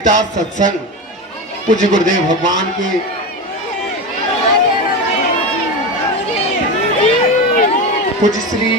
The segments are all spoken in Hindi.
गीता सत्संग पूज्य गुरुदेव भगवान की पूज्य श्री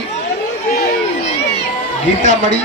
गीता मणि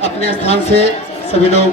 अपने स्थान से सभी लोग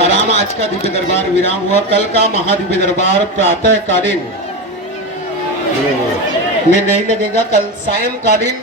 आराम। आज का दिव्य दरबार विराम हुआ। कल का महादिव्य दरबार प्रातः कालीन में नहीं लगेगा। कल सायंकालीन,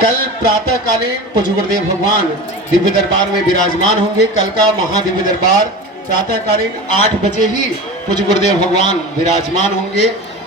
कल प्रातःकालीन पूज्य गुरुदेव भगवान दिव्य दरबार में विराजमान होंगे। कल का महादिव्य दरबार प्रातःकालीन 8 बजे ही पूज्य गुरुदेव भगवान विराजमान होंगे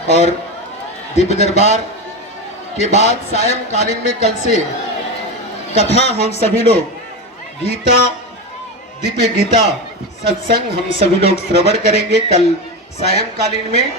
और दिव्य दरबार के बाद सायंकालीन में कल से कथा हम सभी लोग गीता दिव्य गीता सत्संग हम सभी लोग श्रवण करेंगे। कल सायंकालीन में,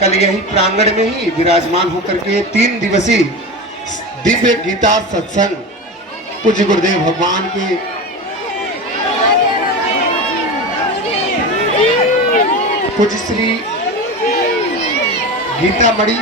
कल यही प्रांगण में ही विराजमान होकर के 3 दिवसीय दिव्य गीता सत्संग पूज्य गुरुदेव भगवान की पूज्य श्री गीता मणि।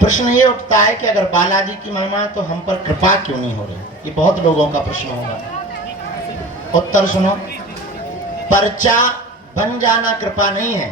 प्रश्न ये उठता है कि अगर बालाजी की महिमा है तो हम पर कृपा क्यों नहीं हो रही? ये बहुत लोगों का प्रश्न होगा। उत्तर सुनो, पर्चा बन जाना कृपा नहीं है,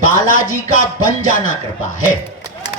बालाजी का बन जाना कृपा है।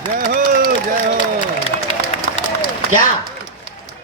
जय हो जय हो। क्या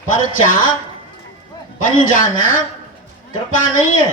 पर्चा बन जाना कृपा नहीं है,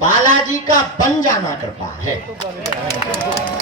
बालाजी का बन जाना कृपा है।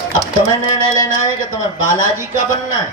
अब तुम्हें निर्णय लेना है कि तुम्हें बालाजी का बनना है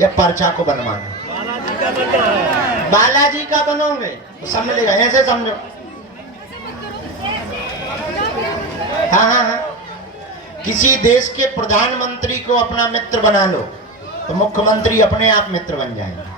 या पर्चा को बनवाना है। बालाजी का बनना है। बालाजी का बनोगे तो सब मिलेगा। ऐसे समझो। हाँ हाँ हाँ, किसी देश के प्रधानमंत्री को अपना मित्र बना लो तो मुख्यमंत्री अपने आप मित्र बन जाएंगे।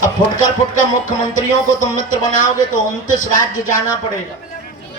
अब फुटकर मुख्यमंत्रियों को तुम मित्र बनाओगे तो 29 राज्य जाना पड़ेगा,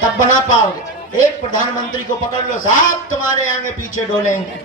तब बना पाओगे। एक प्रधानमंत्री को पकड़ लो, साहब तुम्हारे आगे पीछे डोलेंगे।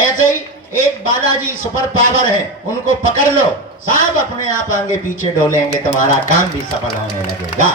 ऐसे ही एक बालाजी सुपर पावर है, उनको पकड़ लो, साहब अपने आप आगे पीछे डोलेंगे, तुम्हारा काम भी सफल होने लगेगा।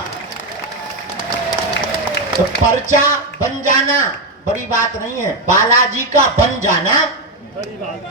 तो पर्चा बन जाना बड़ी बात नहीं है, बालाजी का बन जाना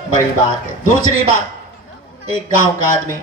बड़ी बात है। दूसरी बात, एक गांव का आदमी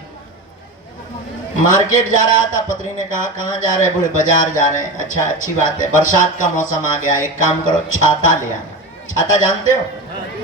मार्केट जा रहा था, पत्नी ने कहा कहाँ जा रहे? बोले बाजार जा रहे हैं। अच्छा, अच्छी बात है, बरसात का मौसम आ गया, एक काम करो छाता ले आना। छाता जानते हो?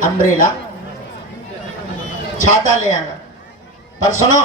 अम्ब्रेला, छाता ले आना। पर सुनो,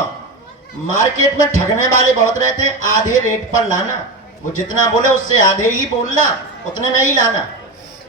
मार्केट में ठगने वाले बहुत रहते हैं, आधे रेट पर लाना। वो जितना बोले उससे आधे ही बोलना, उतने में ही लाना।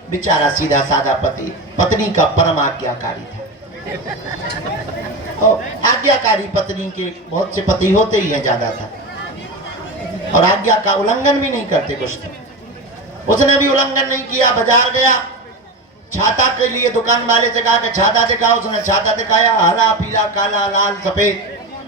बेचारा सीधा साधा पति, पत्नी का परम आज्ञाकारी था। आज्ञाकारी पत्नी के बहुत से पति होते ही हैं ज्यादा था, और आज्ञा का उल्लंघन भी नहीं करते कुछ तो। उसने भी उल्लंघन नहीं किया, बाजार गया, छाता के लिए दुकान वाले से कहा कि छाता दिखाओ। उसने छाता दिखाया, हरा पीला काला लाल सफेद।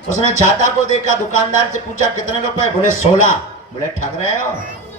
उसने छाता को देखा, दुकानदार से पूछा कितने रुपए? बोले 16। बोले ठग रहे हो,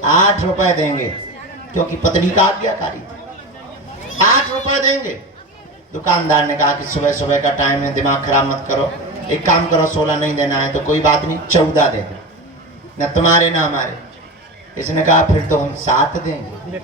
8 रुपए देंगे, क्योंकि पत्नी का आज्ञाकारी था। 8 रुपए देंगे। दुकानदार ने कहा कि सुबह सुबह का टाइम है, दिमाग खराब मत करो, एक काम करो, 16 नहीं देना है तो कोई बात नहीं, 14 दे दो, न तुम्हारे ना हमारे। इसने कहा फिर तो हम 7 देंगे,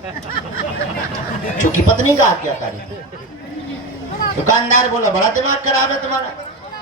क्योंकि पत्नी का आज्ञाकारी था। दुकानदार बोला बड़ा दिमाग खराब है तुम्हारा,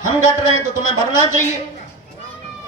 हम घट रहे हैं तो तुम्हें बढ़ना चाहिए।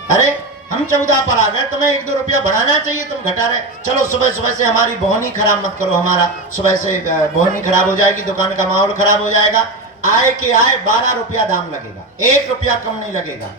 अरे हम 14 पर आ गए, तुम्हें 1-2 रुपया बढ़ाना चाहिए, तुम घटा रहे। चलो सुबह सुबह से हमारी बोहनी खराब मत करो, हमारा सुबह से बोहनी खराब हो जाएगी, दुकान का माहौल खराब हो जाएगा। आए के आए 12 रुपया दाम लगेगा, 1 रुपया कम नहीं लगेगा।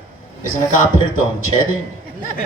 इसने कहा फिर तो हम 6 देंगे।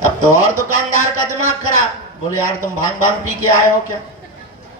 अब तो और दुकानदार का दिमाग खराब। बोले यार तुम भांग पी के आए हो क्या?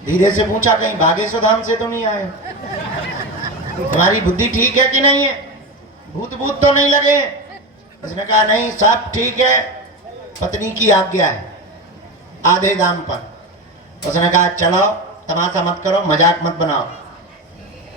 धीरे से पूछा, कहीं बागेश्वर धाम से तो नहीं आए हो? तुम्हारी बुद्धि ठीक है कि नहीं है? भूत तो नहीं लगे? उसने कहा नहीं, सब ठीक है, पत्नी की आज्ञा है, आधे दाम पर। उसने कहा चलो तमाशा मत करो, मजाक मत बनाओ,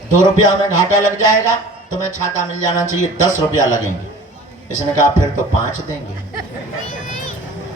2 रुपया हमें घाटा लग जाएगा, तुम्हें छाता मिल जाना चाहिए, 10 रुपया लगेंगे। इसने कहा फिर तो 5 देंगे।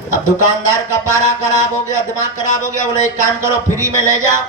अब दुकानदार का पारा खराब हो गया, दिमाग खराब हो गया। बोले एक काम करो, फ्री में ले जाओ।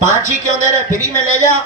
5 ही क्यों दे रहे, फ्री में ले जाओ।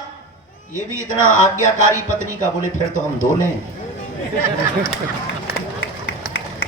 ये भी इतना आज्ञाकारी पत्नी का। बोले फिर तो हम 2 लेंगे।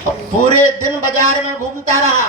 और पूरे दिन बाजार में घूमता रहा,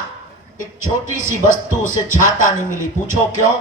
एक छोटी सी वस्तु उसे छाता नहीं मिली। पूछो क्यों?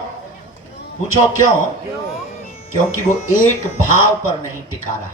पूछो क्यों? क्योंकि वो एक भाव पर नहीं टिका रहा।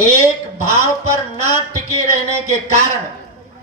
एक भाव पर ना टिके रहने के कारण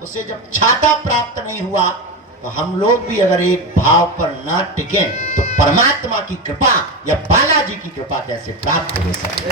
उसे जब छाता प्राप्त नहीं हुआ, तो हम लोग भी अगर एक भाव पर ना टिके तो परमात्मा की कृपा या बालाजी की कृपा कैसे प्राप्त हो सकती?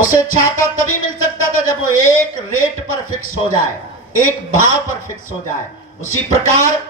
उसे छाता तभी मिल सकता था जब वो एक रेट पर फिक्स हो जाए, एक भाव पर फिक्स हो जाए। उसी प्रकार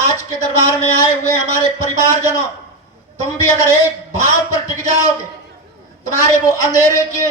आज के दरबार में आए हुए हमारे परिवारजनों, तुम भी अगर एक भाव पर टिक जाओगे, तुम्हारे वो अंधेरे के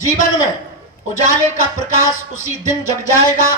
जीवन में उजाले का प्रकाश उसी दिन जग जाएगा।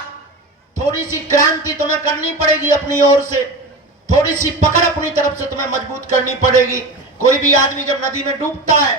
थोड़ी सी क्रांति तुम्हें करनी पड़ेगी अपनी ओर से, थोड़ी सी पकड़ अपनी तरफ से तुम्हें मजबूत करनी पड़ेगी। कोई भी आदमी जब नदी में डूबता है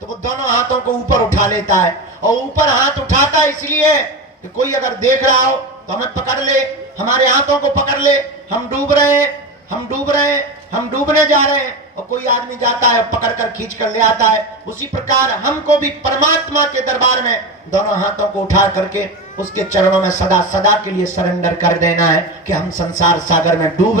तो वो दोनों हाथों को ऊपर उठा लेता है, और ऊपर हाथ उठाता है इसलिए कि कोई अगर देख रहा हो तो हमें पकड़ ले, हमारे हाथों को पकड़ ले, हम डूब रहे हैं, हम डूब रहे हैं, हम डूबने जा रहे हैं, और कोई आदमी जाता है पकड़ कर खींच कर ले आता है। उसी प्रकार हमको भी परमात्मा के दरबार में दोनों हाथों को उठा करके उसके चरणों में सदा सदा के लिए सरेंडर कर देना है कि हम संसार सागर में डूब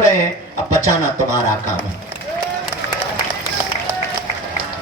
रहे हैं, अब बचाना तुम्हारा काम है,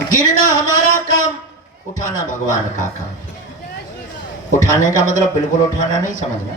गिरना हमारा काम, उठाना भगवान का काम। उठाने का मतलब बिल्कुल उठाना नहीं समझना,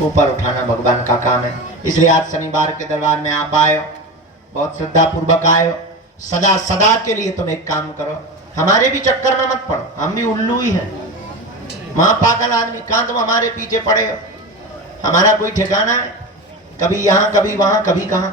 ऊपर उठाना भगवान का काम है। इसलिए आज शनिवार के दरबार में आप आए हो, बहुत श्रद्धा पूर्वक आए हो। सदा सदा के लिए तुम एक काम करो, हमारे भी चक्कर में मत पड़ो, हम भी उल्लू ही हैं, वहां पागल आदमी, कहां तुम हमारे पीछे पड़े हो? हमारा कोई ठिकाना है? कभी यहाँ कभी वहां कभी कहां।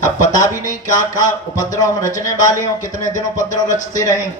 अब पता भी नहीं क्या क्या उपद्रव हम रचने वाले हो, कितने दिन उपद्रव रचते रहेंगे,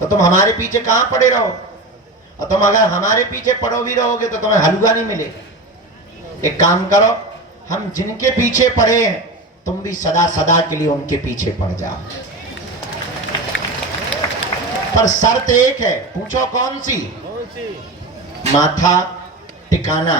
तो तुम हमारे पीछे कहां पड़े रहो। और तुम अगर हमारे पीछे पड़ो भी रहोगे तो तुम्हें हलवा नहीं मिलेगा। एक काम करो, हम जिनके पीछे पड़े हैं तुम भी सदा सदा के लिए उनके पीछे पड़ जाओ, पर शर्त एक है। पूछो कौन सी? माथा टिकाना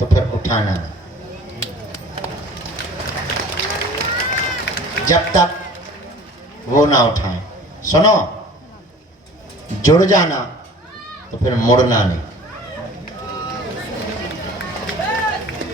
तो फिर उठाना। जब तक वो ना उठाए, सुनो, जुड़ जाना तो फिर मुड़ना नहीं,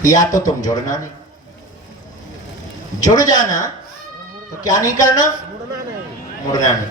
या तो तुम जुड़ना नहीं, जुड़ जाना तो क्या नहीं करना? मुड़ना नहीं।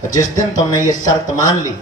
तो जिस दिन तुमने ये शर्त मान ली,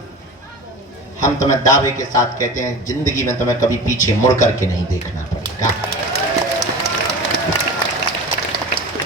हम तुम्हें दावे के साथ कहते हैं जिंदगी में तुम्हें कभी पीछे मुड़ करके नहीं देखना पड़ेगा।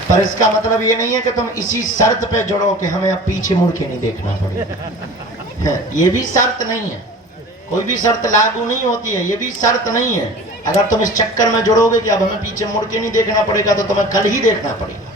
पर इसका मतलब ये नहीं है कि तुम इसी शर्त पे जुड़ो कि हमें अब पीछे मुड़ के नहीं देखना पड़ेगा। ये भी शर्त नहीं है, कोई भी शर्त लागू नहीं होती है, ये भी शर्त नहीं है। अगर तुम इस चक्कर में जुड़ोगे कि अब हमें पीछे मुड़ के नहीं देखना पड़ेगा, तो तुम्हें कल ही देखना पड़ेगा।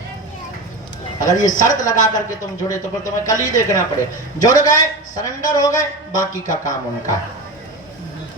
अगर ये शर्त लगा करके तुम जुड़े तो फिर तुम्हें कल ही देखना पड़ेगा। जुड़ गए, सरेंडर हो गए, बाकी का काम उनका है।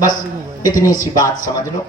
बस इतनी सी बात समझ लो,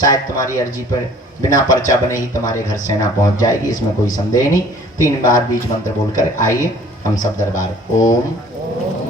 शायद तुम्हारी अर्जी पर बिना पर्चा बने ही तुम्हारे घर सेना पहुंच जाएगी, इसमें कोई संदेह नहीं। 3 बार बीज मंत्र बोलकर आइए हम सब दरबार। ओम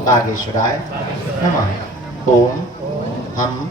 बागेश्वराय नमः, ओम हम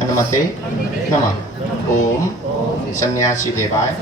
हनुमते नमः, ओम सन्यासी देवाय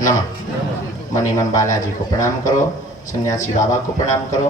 नमः। मणिमन बालाजी को प्रणाम करो, सन्यासी बाबा को प्रणाम करो,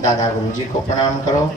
दादा गुरुजी को प्रणाम करो।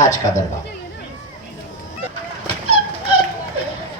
आज का दरबार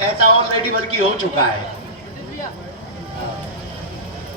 ऐसा ऑलरेडी बल्कि हो चुका है,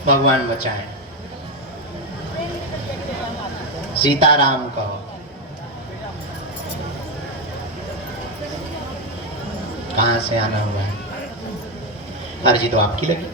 भगवान बचाए। सीताराम कहो। कहां से आना हुआ है? अर्जी तो आपकी लगी,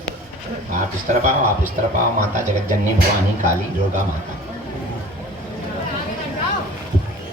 आप इस तरफ आओ, आप इस तरफ आओ। माता जगत जननी भवानी काली दुर्गा माता।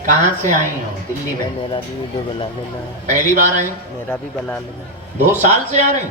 कहाँ से आई हो? दिल्ली में। मेरा भी वीडियो बना लेना। पहली बार आई? मेरा भी बना लेना। 2 साल से आ रही?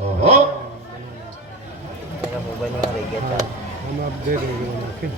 ओहो, मेरा मोबाइल वहाँ रह गया था। हम आप दे देंगे बना के।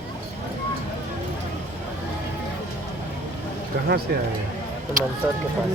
कहाँ से आए हैं? तो मंदसौर के पास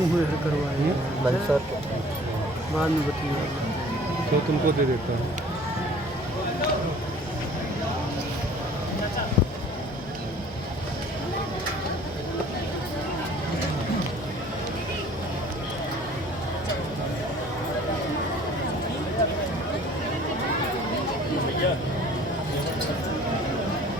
करवाइए, मंदसौर के बाद में बताइए तो तुमको दे देता हूँ।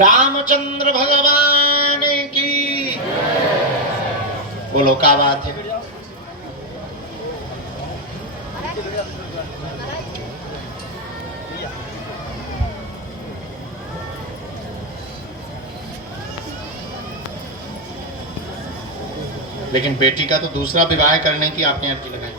रामचंद्र भगवान की। बोलो क्या बात है। लेकिन बेटी का तो दूसरा विवाह करने की आपने अर्जी लगाई,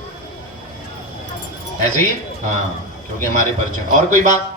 ऐसे ही? हाँ, क्योंकि हमारे परिचय। और कोई बात?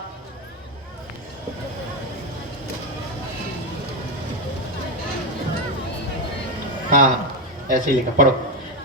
हाँ, ऐसे ही लिखा, पढ़ो।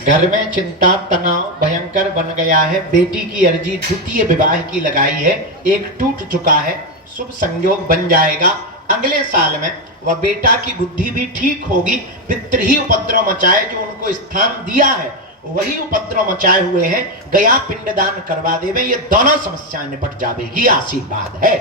घर में चिंता तनाव भयंकर बन गया है। बेटी की अर्जी द्वितीय विवाह की लगाई है। एक टूट चुका है, शुभ संयोग बन जाएगा। अगले साल में वह बेटा की बुद्धि भी ठीक होगी। पितृ ही उपद्रव मचाए, जो उनको स्थान दिया है वही उपद्रव मचाए हुए हैं। गया पिंडदान करवा देवे, ये दोनों समस्याएं निपट जावेगी। आशीर्वाद है,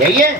यही है।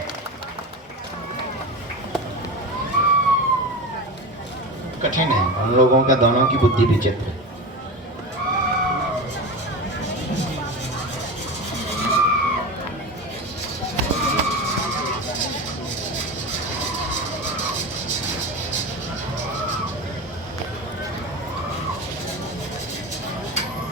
कठिन है हम लोगों का, दोनों की बुद्धि विचित्र है।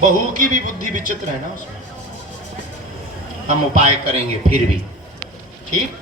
बहू की भी बुद्धि विचित्र है ना उसमें। हम उपाय करेंगे फिर भी, ठीक?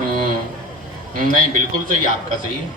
नहीं, बिल्कुल सही, आपका सही है।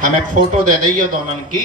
हमें फोटो दे दी दोनों की।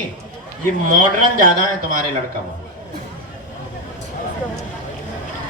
ये मॉडर्न ज्यादा है तुम्हारे लड़का वो,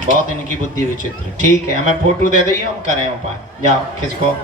बहुत इनकी बुद्धि विचित्र। ठीक है, हमें फोटो दे दी, हम करें उपाय। जाओ, किसको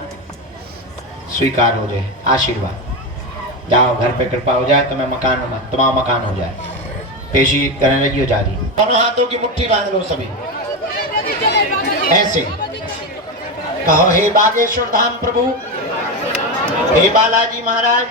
स्वीकार हो जाए आशीर्वाद। जाओ, घर पे कृपा हो जाए, तुम्हें मकान, तुम्हारा मकान हो जाए। पेशी करने लगी हो जा रही। दोनों हाथों की मुट्ठी बांध लो सभी, ऐसे कहो, हे बागेश्वर धाम प्रभु, हे बालाजी महाराज,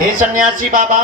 हे सन्यासी बाबा,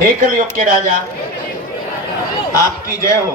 हे कलयुग के राजा, आपकी जय हो,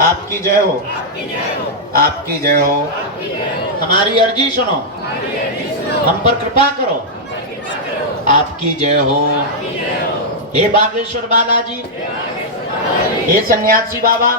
आपकी जय हो, आपकी जय हो। हमारी अर्जी सुनो, हम पर कृपा करो, आपकी जय हो। हे बागेश्वर बालाजी, हे सन्यासी बाबा,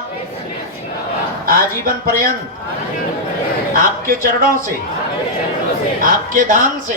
आजीवन पर्यंत आपके चरणों से, आपके धाम से,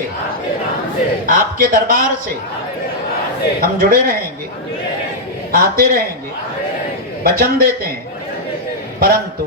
आपके दरबार से हम जुड़े रहेंगे, आते रहेंगे, वचन देते हैं। परंतु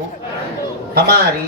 हमारी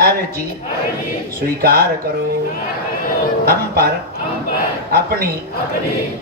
अर्जी स्वीकार करो, हम पर अपनी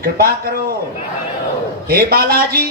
कृपा करो। हे बालाजी,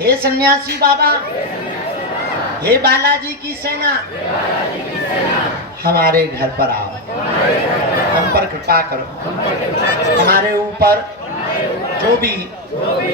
हे सन्यासी बाबा, हे बालाजी की सेना, हमारे घर पर आओ, हम पर कृपा करो। हमारे ऊपर जो भी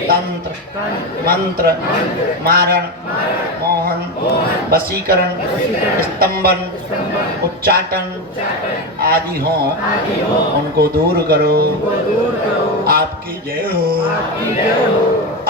तंत्र मंत्र मारण मोहन वशीकरण स्तंभन उच्चाटन आदि हो, उनको दूर करो। आपकी जय हो,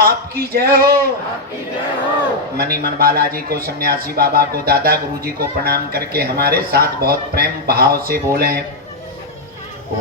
आपकी जय हो। मनी मन बालाजी को, सन्यासी बाबा को, दादा गुरुजी को प्रणाम करके हमारे साथ बहुत प्रेम भाव से बोले, ओ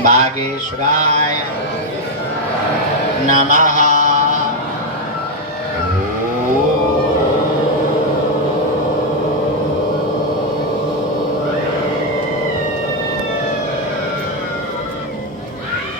बागेश्वराय नमः।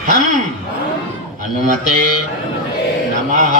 हम हनुमते नमः।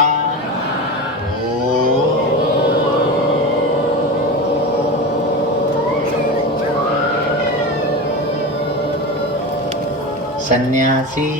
सन्यासी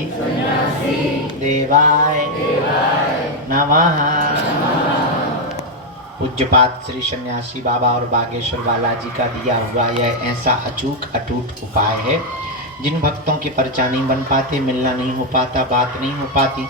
देवाय नमः। पूज्यपाद श्री सन्यासी बाबा और बागेश्वर बालाजी का दिया हुआ यह ऐसा अचूक अटूट उपाय है, जिन भक्तों के पर्चा नहीं बन पाते, मिलना नहीं हो पाता, बात नहीं हो पाती,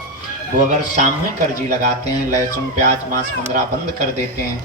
वो अगर सामूहिक अर्जी लगाते हैं, लहसुन प्याज मांस 15 बंद कर देते हैं,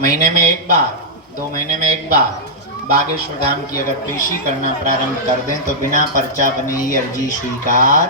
महीने में एक बार, 2 महीने में एक बार बागेश्वर धाम की अगर पेशी करना प्रारंभ कर दें, तो बिना पर्चा बने ही अर्जी स्वीकार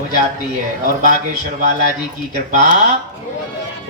हो जाती है और बागेश्वर बालाजी की कृपा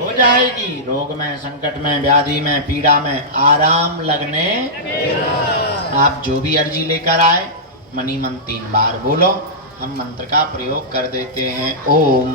हो जाएगी। रोग में, संकट में, व्याधि में, पीड़ा में आराम लगने। आप जो भी अर्जी लेकर आए मनी मन 3 बार बोलो, हम मंत्र का प्रयोग कर देते हैं। ओम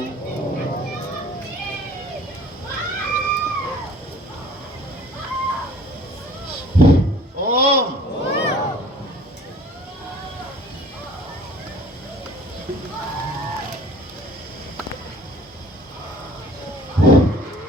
ओम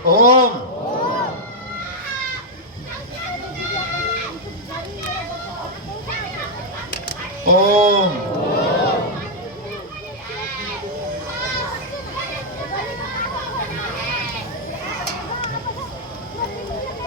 ओम ओम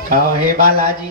कहो हे बालाजी,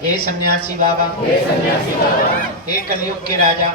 हे सन्यासी बाबा, हे कलयुग के राजा,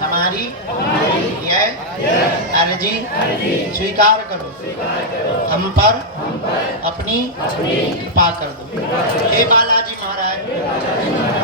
हमारी यह अर्जी स्वीकार करो, हम पर अपनी कृपा कर दो। हे बालाजी महाराज,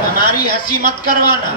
हमारी हंसी मत करवाना,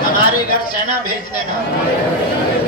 हमारे घर सेना भेज देना,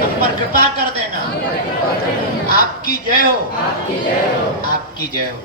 हम पर कृपा कर देना। आपकी जय हो, आपकी जय हो, आपकी जय हो,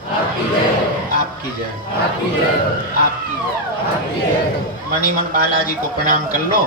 आपकी जय हो, आपकी जय। मणिमन बालाजी को प्रणाम कर लो,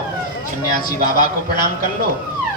सन्यासी बाबा को प्रणाम कर लो।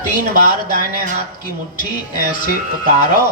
3 बार दाहिने हाथ की मुट्ठी ऐसे उतारो,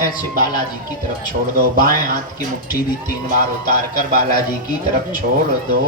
ऐसे बालाजी की तरफ छोड़ दो। बाएं हाथ की मुट्ठी भी 3 बार उतार कर बालाजी की तरफ छोड़ दो।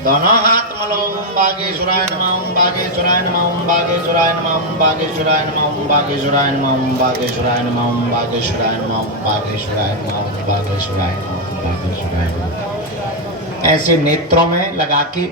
दोनों हाथ मलो। ओम बागेश्वराय नमः, ओम बागेश्वराय नमः, ओम बागेश्वराय नमः, ओम बागेश्वराय नमः, ओम बागेश्वराय नमः, ओम बागेश्वराय नमः, ओम बागेश्वराय नमः, ओम बागेश्वराय नमः, ओम बागेश्वराय नमः, ओम बागेश्वराय नमः। ऐसे नेत्रों में लगा के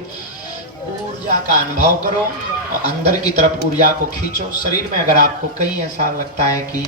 ऊर्जा का अनुभव करो और अंदर की तरफ ऊर्जा को खींचो। शरीर में अगर आपको कहीं ऐसा लगता है कि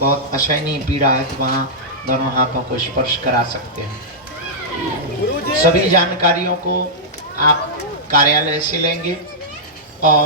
बहुत असहनीय पीड़ा है तो वहाँ दोनों हाथों को स्पर्श करा सकते हैं। सभी जानकारियों को आप कार्यालय से लेंगे और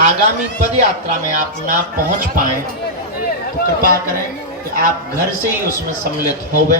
आगामी पद यात्रा में आप ना पहुंच पाए तो कृपा करें कि आप घर से ही उसमें सम्मिलित होवे,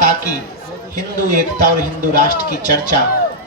ताकि हिंदू एकता और हिंदू राष्ट्र की चर्चा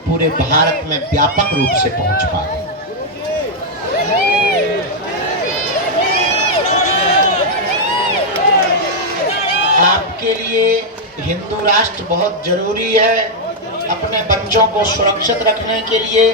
पूरे भारत में व्यापक रूप से पहुंच पाए। आपके लिए हिंदू राष्ट्र बहुत जरूरी है। अपने बच्चों को सुरक्षित रखने के लिए,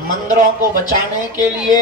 मंदिरों को बचाने के लिए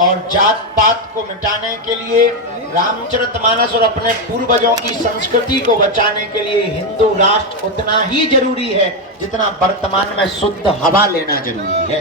और जात पात को मिटाने के लिए, रामचरितमानस और अपने पूर्वजों की संस्कृति को बचाने के लिए हिंदू राष्ट्र उतना ही जरूरी है जितना वर्तमान में शुद्ध हवा लेना जरूरी है।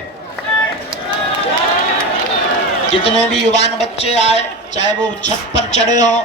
जितने भी युवान बच्चे आए, चाहे वो छत पर चढ़े हो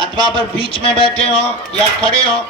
अथवा पर बीच में बैठे हो या खड़े हो,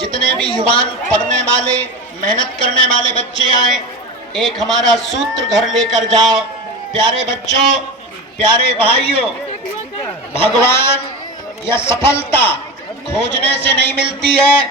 जितने भी युवान पढ़ने वाले, मेहनत करने वाले बच्चे आए, एक हमारा सूत्र घर लेकर जाओ। प्यारे बच्चों, प्यारे भाइयों, भगवान या सफलता खोजने से नहीं मिलती है,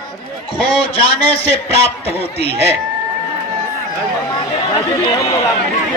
खो जाने से प्राप्त होती है।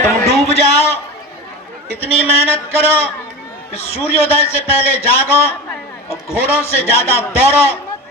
तुम डूब जाओ, इतनी मेहनत करो कि सूर्योदय से पहले जागो और घोड़ों से ज्यादा दौड़ो,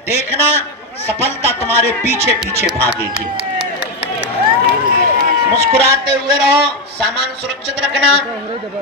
देखना सफलता तुम्हारे पीछे पीछे भागेगी। मुस्कुराते हुए रहो, सामान सुरक्षित रखना।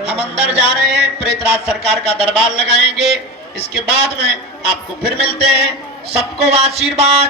हम अंदर जा रहे हैं, प्रेतराज सरकार का दरबार लगाएंगे, इसके बाद में आपको फिर मिलते हैं। सबको आशीर्वाद।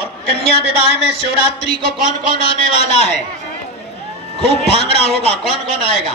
और कन्या विवाह में शिवरात्रि को कौन कौन आने वाला है? खूब भांगड़ा होगा। कौन कौन आएगा?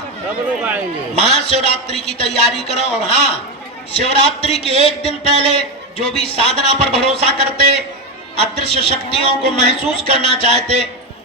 महाशिवरात्रि की तैयारी करो। और हाँ, शिवरात्रि के एक दिन पहले जो भी साधना पर भरोसा करते, अदृश्य शक्तियों को महसूस करना चाहते,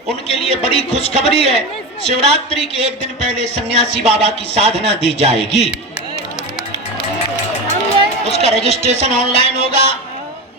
उनके लिए बड़ी खुशखबरी है। शिवरात्रि के एक दिन पहले सन्यासी बाबा की साधना दी जाएगी। उसका रजिस्ट्रेशन ऑनलाइन होगा।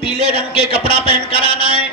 पीले रंग के कपड़ा पहनकर आना है,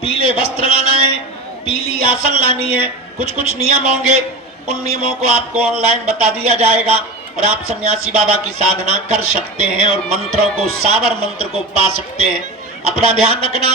पीले वस्त्र लाना है, पीली आसन लानी है। कुछ कुछ नियम होंगे, उन नियमों को आपको ऑनलाइन बता दिया जाएगा और आप सन्यासी बाबा की साधना कर सकते हैं और मंत्रों को, सावर मंत्र को पा सकते हैं। अपना ध्यान रखना,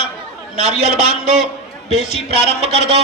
नारियल बांध दो, पेशी प्रारंभ कर दो।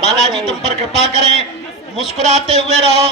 बालाजी तुम पर कृपा करें। मुस्कुराते हुए रहो,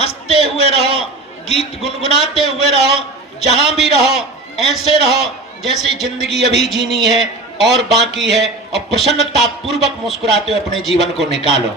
हंसते हुए रहो, गीत गुनगुनाते हुए रहो। जहां भी रहो ऐसे रहो जैसे जिंदगी अभी जीनी है और बाकी है, और प्रसन्नता पूर्वक मुस्कुराते हुए अपने जीवन को निकालो।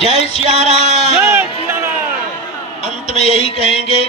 जय सिया राम। अंत में यही कहेंगे,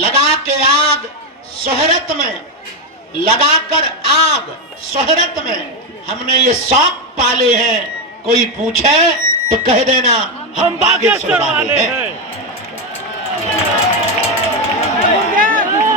लगा के आग शोहरत में, लगाकर आग शोहरत में हमने ये शौक पाले हैं। कोई पूछे तो कह देना हम बागेश्वर वाले हैं।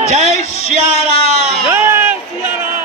जय श्री राम। जय सिया राम।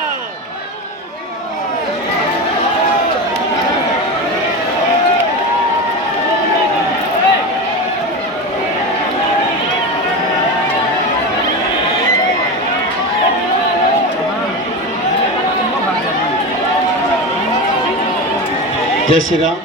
जय श्री राम।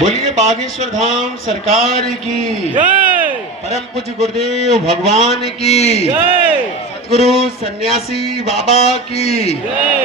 बोलिए बागेश्वर धाम सरकार की, जय परम पूज्य गुरुदेव भगवान की, जय सतगुरु सन्यासी बाबा की। जय।